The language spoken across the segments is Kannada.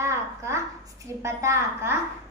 ಪತಾಕ ಸ್ತ್ರೀಪತಾಕ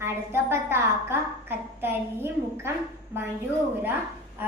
ಅರ್ಧಪತಾಕ ಕತ್ತರಿ ಮುಖಂ ಮಯೂರ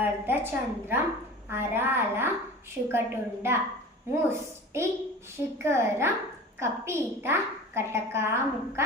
ಅರ್ಧಚಂದ್ರ ಅರಾಲ ಶುಕಟುಂಡ ಮುಷ್ಟಿ ಶಿಖರ ಕಪಿತ ಕಟಕಾಮುಖ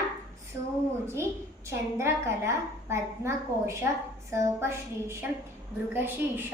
ಸೂಜಿ ಚಂದ್ರಕಲ ಪದ್ಮಕೋಶ ಸರ್ಪಶ್ರೀಶಂ ಮೃಗಶೀರ್ಷ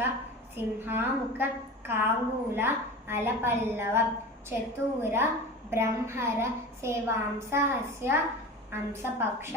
ಸಿಂಹಾಮುಖ ಕಾಂಗೂಲ ಅಲಪಲ್ಲವ ಚತುರ ಬ್ರಹ್ಮರ ಸೇವಾಂಸಹಸ್ಯ ಅಂಸಪಕ್ಷ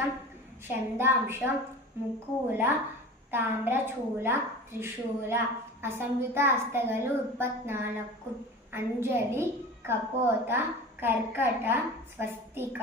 ಷಂದಾಂಶ ಮುಕೂಲ ತಾಮ್ರಚೂಲ ತ್ರಿಶೂಲ ಅಸಂಯುತ ಹಸ್ತಗಳು 24 ಅಂಜಲಿ ಕಪೋತ ಕರ್ಕಟ ಸ್ವಸ್ತಿಕ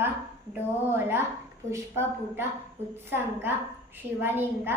ಡೋಲ ಪುಷ್ಪಪುಟ ಉತ್ಸಂಗ ಶಿವಲಿಂಗ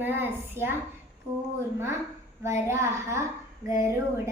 ಮತ್ಸ್ಯ ಕೂರ್ಮ ವರಾಹ ಗರುಡ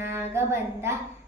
ನಾಗಬಂಧ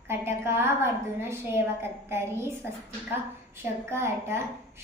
ಕಟಕಾವರ್ಧುನ ಶ್ರೇವಕತ್ತರಿ ಸ್ವಸ್ತಿಕ ಶಕಟ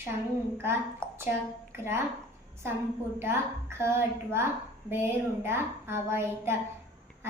ಶಂಖ ಚಕ್ರ ಸಂಪುಟ ಖಡ್ವ ಬೇರುಂಡ ಅವೈತ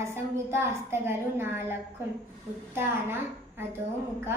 ಅಸಂಯುತ ಹಸ್ತಗಳು 4 ಉತ್ಥಾನ ಅಧೋಮುಖ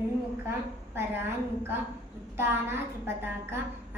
ಉನ್ಮುಖ ಪರಾನ್ಮುಖ ಉತ್ಥಾನ ತ್ರಿಪತಾಕ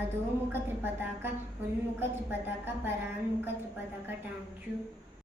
ಅಧೋಮುಖ ತ್ರಿಪತಾಕ ಉನ್ಮುಖ ತ್ರಿಪತಾಕ ಪರಾನ್ಮುಖ ತ್ರಿಪತಾಕ. Thank you.